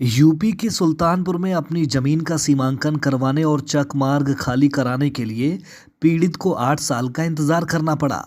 UP के सुल्तानपुर में अपनी जमीन का सीमांकन करवाने और चक मार्ग खाली कराने के लिए पीड़ित को 8 साल का इंतजार करना पड़ा।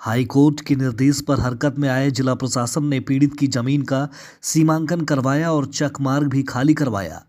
हाईकोर्ट के निर्देश पर हरकत में आए जिला प्रशासन ने पीड़ित की जमीन का सीमांकन करवाया और चक मार्ग भी खाली करवाया।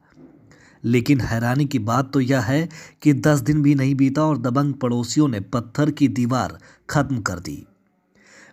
लेकिन हैरानी की बात तो यह है कि 10 दिन भी नहीं बीता और दबंग पड़ोसियों ने पत्थर की दीवार खत्म कर दी,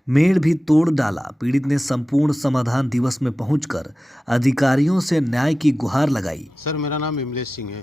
मेड़ भी तोड़ डाला। पीड़ित ने संपूर्ण समाधान दिवस में पहुंचकर अधिकारियों से न्याय की गुहार लगाई। सर, मेरा नाम विमलेश सिंह है।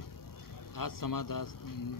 आज समाधान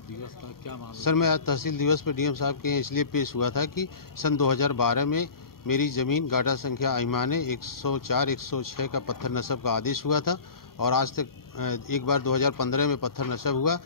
दिवस का क्या मामला? सर, मैं आज तहसील दिवस पर डीएम साहब के यहाँ इसलिए पेश हुआ था कि सन 2012 में मेरी ज़मीन गाटा संख्या आइमाने 104-106 का पत्थर नस्ब का आदेश हुआ था और आज तक एक बार 2015 में पत्थर नस्ब हुआ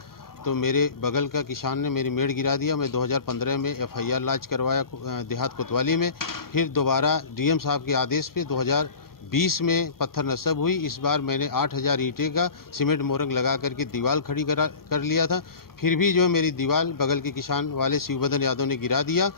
तो मेरे बगल का किसान ने मेरी मेड़ गिरा दिया। मैं 2015 में एफआईआर लॉन्च करवाया देहात कोतवाली में। फिर दोबारा डीएम साहब के आदेश पे 2020 में पत्थर नस्ब हुई। इस बार मैंने 8000 ईंटें का सीमेंट मोरंग लगा करके दीवार खड़ी कर लिया था। फिर भी जो मेरी दीवार बगल के किसान वाले शिवबदन यादव ने गिरा दिया।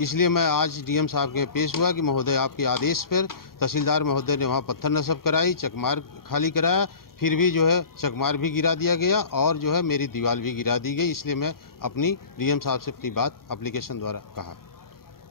इसलिए मैं आज डीएम साहब के पेश हुआ कि महोदय, आपके आदेश पर तहसीलदार महोदय ने वहाँ पत्थर नस्ब कराई, चकमार खाली कराया, फिर भी जो है चकमार भी गिरा दिया गया और जो है मेरी दीवार भी गिरा दी गई। इसलिए मैं अपनी डीएम साहब से अपनी बात एप्लीकेशन द्वारा कहा।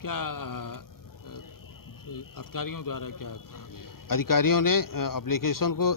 क्या अधिकारियों द्वारा क्या कहा? अधिकारियों ने एप्लीकेशन को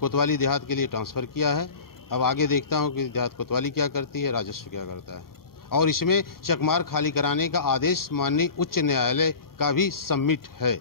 कोतवाली देहात के लिए ट्रांसफ़र किया है। अब आगे देखता हूँ कि देहात कोतवाली क्या करती है, राजस्व क्या करता है। और इसमें चकमार खाली कराने का आदेश माननीय उच्च न्यायालय का भी सबमिट है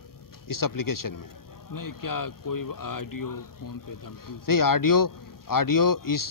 इस एप्लीकेशन में। नहीं, क्या कोई ऑडियो फोन पे धमकी? नहीं, ऑडियो इस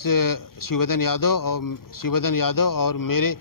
शिवबदन यादव और मेरे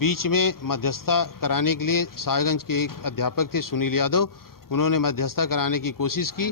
बीच में मध्यस्थता कराने के लिए साहेबगंज के एक अध्यापक थे सुनील यादव, उन्होंने मध्यस्थता कराने की कोशिश की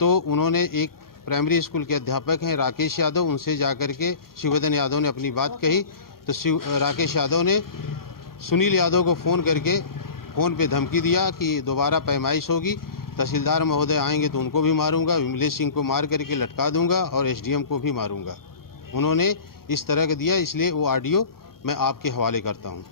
तो उन्होंने एक प्राइमरी स्कूल के अध्यापक हैं राकेश यादव, उनसे जाकर के शिवबदन यादव ने अपनी बात कही तो राकेश यादव ने सुनील यादव को फ़ोन करके फ़ोन पे धमकी दिया कि दोबारा पैमाइश होगी, तहसीलदार महोदय आएंगे तो उनको भी मारूंगा, विमलेश सिंह को मार करके लटका दूंगा और एसडीएम को भी मारूंगा। उन्होंने इस तरह का दिया, इसलिए वो ऑडियो मैं आपके हवाले करता हूं।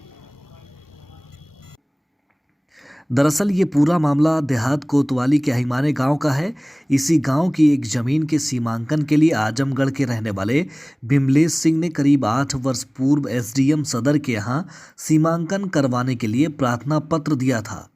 दरअसल ये पूरा मामला देहात कोतवाली के अहिमाने गांव का है। इसी गांव की एक जमीन के सीमांकन के लिए आजमगढ़ के रहने वाले विमलेश सिंह ने करीब 8 वर्ष पूर्व एसडीएम सदर के यहां सीमांकन करवाने के लिए प्रार्थना पत्र दिया था।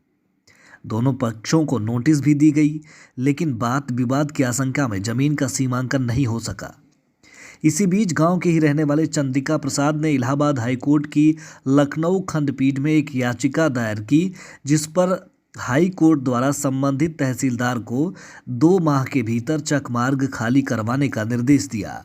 दोनों पक्षों को नोटिस भी दी गई, लेकिन बात विवाद की आशंका में जमीन का सीमांकन नहीं हो सका। इसी बीच गांव के ही रहने वाले चंद्रिका प्रसाद ने इलाहाबाद हाईकोर्ट की लखनऊ खंडपीठ में एक याचिका दायर की, जिस पर हाई कोर्ट द्वारा संबंधित तहसीलदार को 2 माह के भीतर चक मार्ग खाली करवाने का निर्देश दिया,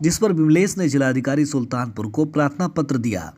जिस पर विमलेश ने जिलाधिकारी सुल्तानपुर को प्रार्थना पत्र दिया।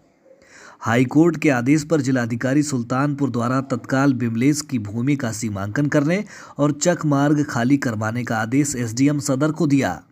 हाईकोर्ट के आदेश पर जिलाधिकारी सुल्तानपुर द्वारा तत्काल विमलेश की भूमि का सीमांकन करने और चक मार्ग खाली करवाने का आदेश एसडीएम सदर को दिया।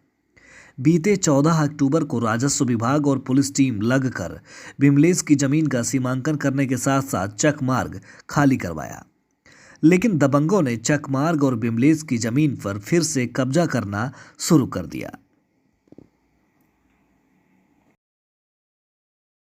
बीते 14 अक्टूबर को राजस्व विभाग और पुलिस टीम लगकर विमलेश की जमीन का सीमांकन करने के साथ साथ चक मार्ग खाली करवाया, लेकिन दबंगों ने चक मार्ग और विमलेश की जमीन पर फिर से कब्जा करना शुरू कर दिया।